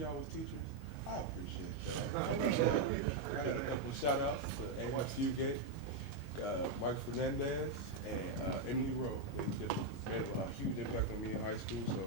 y'all was teachers. I appreciate that. I got a couple of shout outs to Amos Fugate, Mike Fernandez, and Emily Rowe. They just made a huge impact on me in high school, so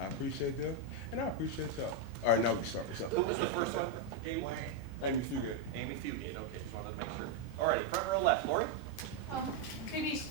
I appreciate them, and I appreciate y'all. All right, now we start. Who was the first one? Amy Fugate. Amy Fugate, okay, just wanted to make sure. All righty, front row left, Lori? Maybe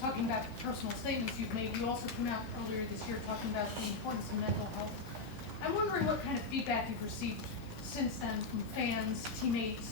talking about personal statements you've made, you also came out earlier this year talking about the importance of mental health. I'm wondering what kind of feedback you've received since then from fans, teammates,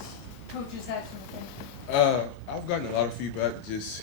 coaches, that sort of thing. I've gotten a lot of feedback, just,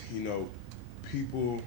people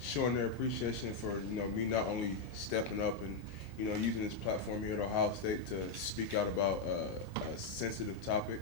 showing their appreciation for, me not only stepping up and, using this platform here at Ohio State to speak out about a sensitive topic.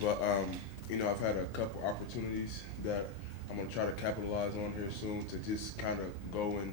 But, I've had a couple opportunities that I'm going to try to capitalize on here soon to just kind of go and,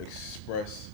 express,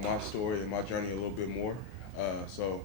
my story and my journey a little bit more. So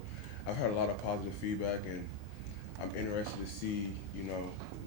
I've had a lot of positive feedback, and I'm interested to see,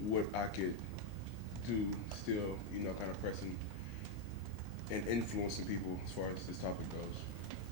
what I could do still, kind of pressing and influencing people as far as this topic goes.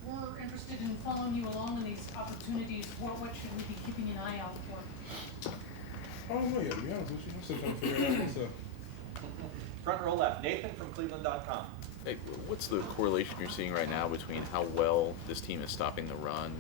We're interested in following you along in these opportunities. What should we be keeping an eye out for? I don't know yet, to be honest with you. I'm still trying to figure it out myself. Front row left, Nathan from Cleveland.com. Hey, what's the correlation you're seeing right now between how well this team is stopping the run,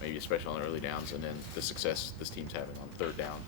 maybe especially on early downs, and then the success this team's having on third down?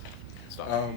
To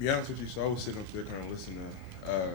be honest with you, so I was sitting up there kind of listening to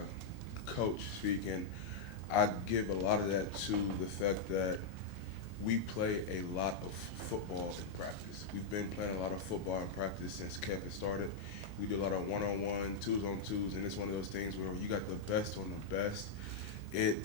Coach speak, and I give a lot of that to the fact that we play a lot of football in practice. We've been playing a lot of football in practice since camp has started. We do a lot of one-on-one, twos-on-twos, and it's one of those things where you got the best on the best. It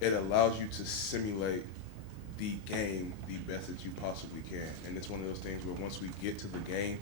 allows you to simulate the game the best that you possibly can. And it's one of those things where once we get to the game,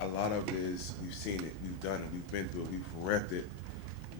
a lot of it is we've seen it, we've done it, we've been through it, we've repped it,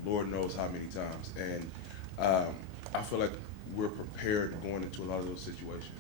Lord knows how many times. And I feel like we're prepared going into a lot of those situations.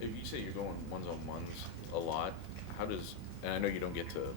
If you say you're going ones-on-ones a lot, how does, and I know you don't get to,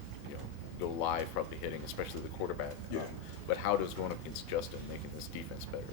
go live probably hitting, especially the quarterback, Yeah. But how does going up against Justin making this defense better?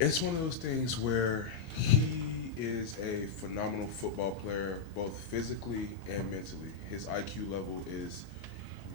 It's one of those things where he is a phenomenal football player, both physically and mentally. His IQ level is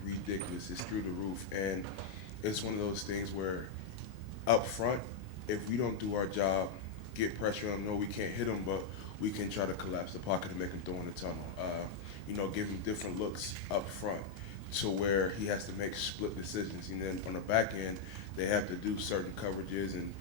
ridiculous. It's through the roof. And it's one of those things where up front, if we don't do our job, get pressure on him, no, we can't hit him, but we can try to collapse the pocket and make him throw in the tunnel. Give him different looks up front to where he has to make split decisions. And then on the back end, they have to do certain coverages, and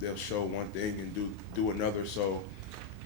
they'll show one thing and do another. So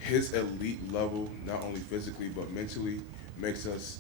his elite level, not only physically but mentally, makes us,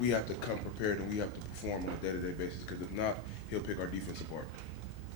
we have to come prepared and we have to perform on a day-to-day basis, because if not, he'll pick our defense apart.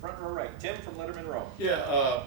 Front row right, Tim from Letterman Row. Yeah,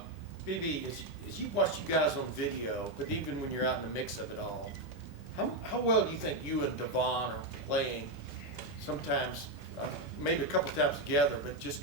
BB, as you watch you guys on video, but even when you're out in the mix of it all, how well do you think you and Devon are playing? Sometimes, maybe a couple times together, but just,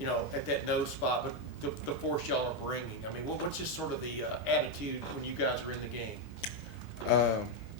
at that nose spot, but the force y'all are bringing. I mean, what's just sort of the attitude when you guys are in the game?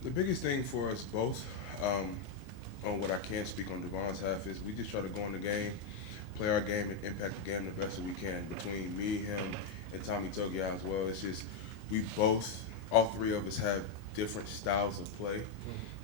The biggest thing for us both, on what I can speak on Devon's half, is we just try to go in the game, play our game, and impact the game the best that we can. Between me, him, and Tommy Togia as well, it's just all three of us have different styles of play,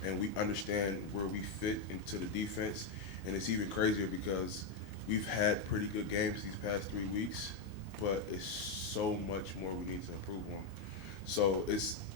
and we understand where we fit into the defense. And it's even crazier because we've had pretty good games these past 3 weeks, but it's so much more we need to improve on. So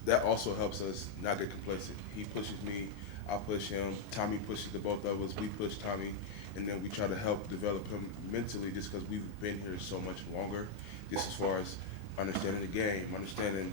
that also helps us not get complacent. He pushes me, I push him, Tommy pushes the both of us, we push Tommy, and then we try to help develop him mentally, just because we've been here so much longer, just as far as understanding the game, understanding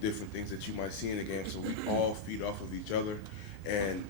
different things that you might see in the game. So we all feed off of each other, and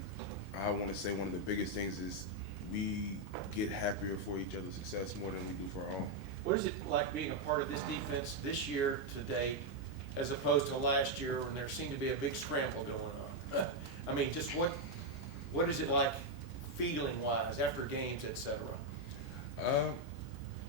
I want to say one of the biggest things is we get happier for each other's success more than we do for our own. What is it like being a part of this defense this year to date, as opposed to last year when there seemed to be a big scramble going on? I mean, just what is it like feeling-wise after games, et cetera?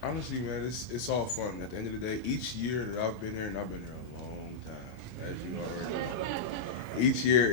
Honestly, man, it's all fun. At the end of the day, each year that I've been here, and I've been here a long time, as you already know, each year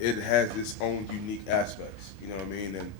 it has its own unique aspects. You know what I mean? And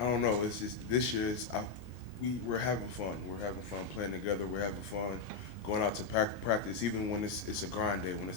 I don't know. It's just this year. we're having fun. We're having fun playing together. We're having fun going out to practice, even when it's a grind day. When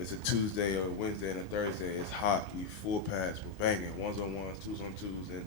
it's a Tuesday or a Wednesday and a Thursday, it's hot. We full pads. We're banging 1s-on-1s, 2s-on-2s, and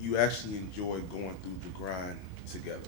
you actually enjoy going through the grind together.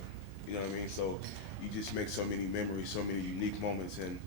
You know what I mean? So you just make so many memories, so many unique moments, and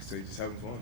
so you're just having fun.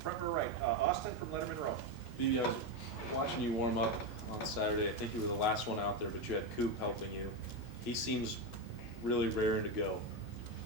Front row right, Austin from Letterman Row. BB, I was watching you warm up on Saturday. I think you were the last one out there, but you had Coop helping you. He seems really raring to go.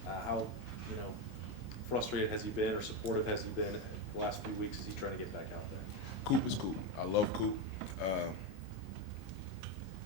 How frustrated has he been, or supportive has he been the last few weeks as he trying to get back out there? Coop is cool. I love Coop.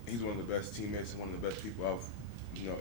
He's one of the best teammates and one of the best people I've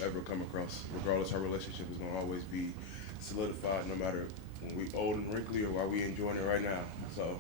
ever come across. Regardless, our relationship is gonna always be solidified, no matter when we old and wrinkly or while we enjoying it right now. So.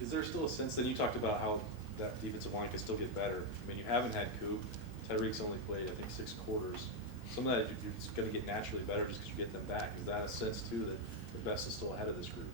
Is there still a sense that you talked about how that defensive line can still get better? I mean, you haven't had Coop. Tyreek's only played, I think, 6 quarters. Some of that it's going to get naturally better just because you get them back. Is that a sense too that the best is still ahead of this group?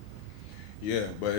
Yeah, but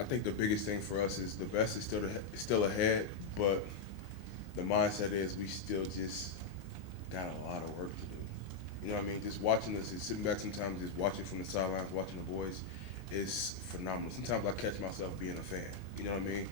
I think the biggest thing for us is the best is still ahead, but the mindset is we still just got a lot of work to do. You know what I mean? Just watching this, sitting back sometimes, just watching from the sidelines, watching the boys, is phenomenal. Sometimes I catch myself being a fan. You know what I mean?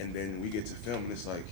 And then we get to film, and it's like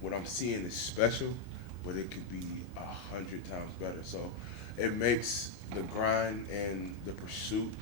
what I'm seeing is special, but it could be 100 times better. So it makes the grind and the pursuit,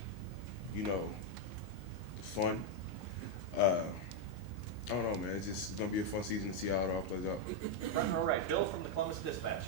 fun. I don't know, man. It's gonna be a fun season to see how it all plays out. Front row right, Bill from the Columbus Dispatch.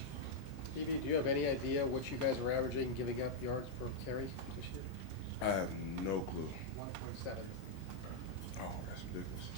BB, do you have any idea what you guys are averaging giving up yards per carry this year? I have no clue. 1.7. Oh, that's ridiculous.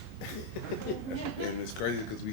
And it's crazy because we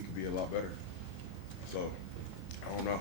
could be a lot better. So, I don't know.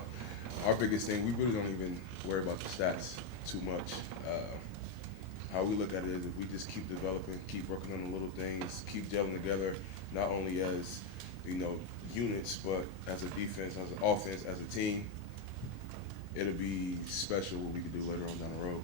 Our biggest thing, we really don't even worry about the stats too much. How we look at it is if we just keep developing, keep working on the little things, keep gelling together, not only as, units, but as a defense, as an offense, as a team, it'll be special what we can do later on down the road.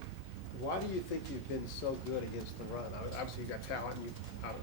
Why do you think you've been so good against the run? Obviously, you've got talent, and you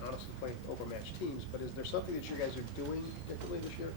honestly play overmatched teams, but is there something that you guys are doing differently this year?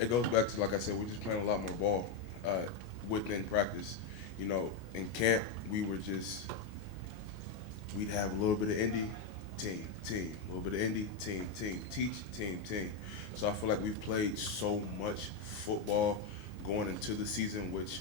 It goes back to, like I said, we're just playing a lot more ball within practice. In camp, we'd have a little bit of indie, team, a little bit of indie, team, teach, team. So I feel like we've played so much football going into the season, which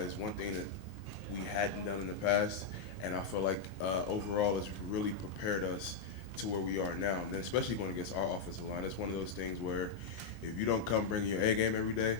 is one thing that we hadn't done in the past, and I feel like overall it's really prepared us to where we are now, and especially going against our offensive line. It's one of those things where if you don't come bring your A game every day,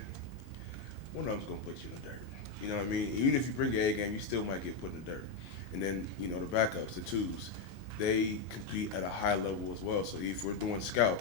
one of them's going to put you in the dirt. You know what I mean? Even if you bring your A game, you still might get put in the dirt. And then, the backups, the twos, they compete at a high level as well. So if we're doing scout,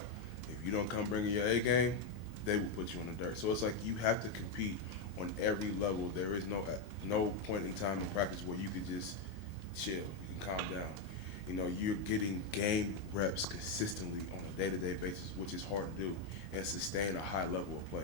if you don't come bringing your A game, they will put you in the dirt. So it's like you have to compete on every level. There is no point in time in practice where you could just chill, you can calm down. You're getting game reps consistently on a day-to-day basis, which is hard to do, and sustain a high level of play.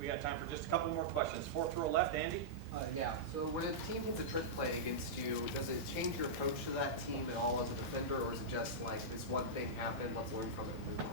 We got time for just a couple more questions. Fourth row left, Andy. Yeah, so when a team hits a trick play against you, does it change your approach to that team at all as a defender, or is it just like this one thing happened, let's learn from it and move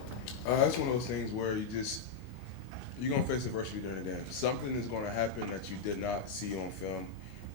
on? That's one of those things where you're going to face adversity during the game. Something is going to happen that you did not see on film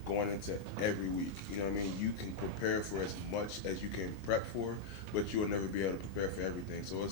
going into every week. You know what I mean? You can prepare for as much as you can prep for, but you will never be able to prepare for everything. So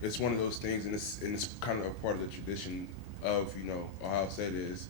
it's one of those things, and it's kind of a part of the tradition of, Ohio State is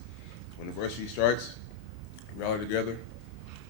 when adversity strikes, rally together,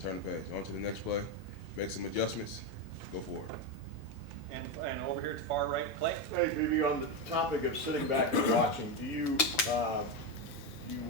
turn the page, on to the next play, make some adjustments, go forward. And over here to far right, Clay. Hey, BB, on the topic of sitting back and watching, do you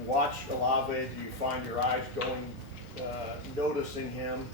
watch Olave? Do you find your eyes going, noticing him?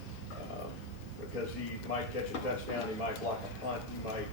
Because he might catch a touchdown, he might block a punt, he might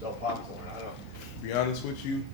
sell popcorn. I don't know. To be honest with you,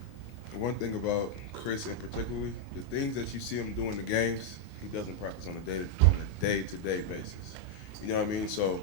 the one thing about Chris in particularly, the things that you see him do in the games, he doesn't practice on a day-to-day basis. You know what I mean? So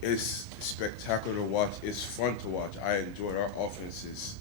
it's spectacular to watch. It's fun to watch. I enjoy it. Our offense is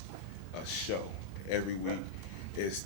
a show every week.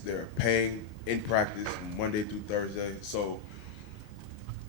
They're paying in practice Monday through Thursday. So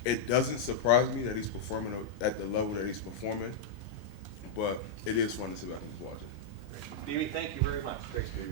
it doesn't surprise me that he's performing at the level that he's performing. But it is fun to sit back and just watch it. Stevie, thank you very much. Thanks, Stevie.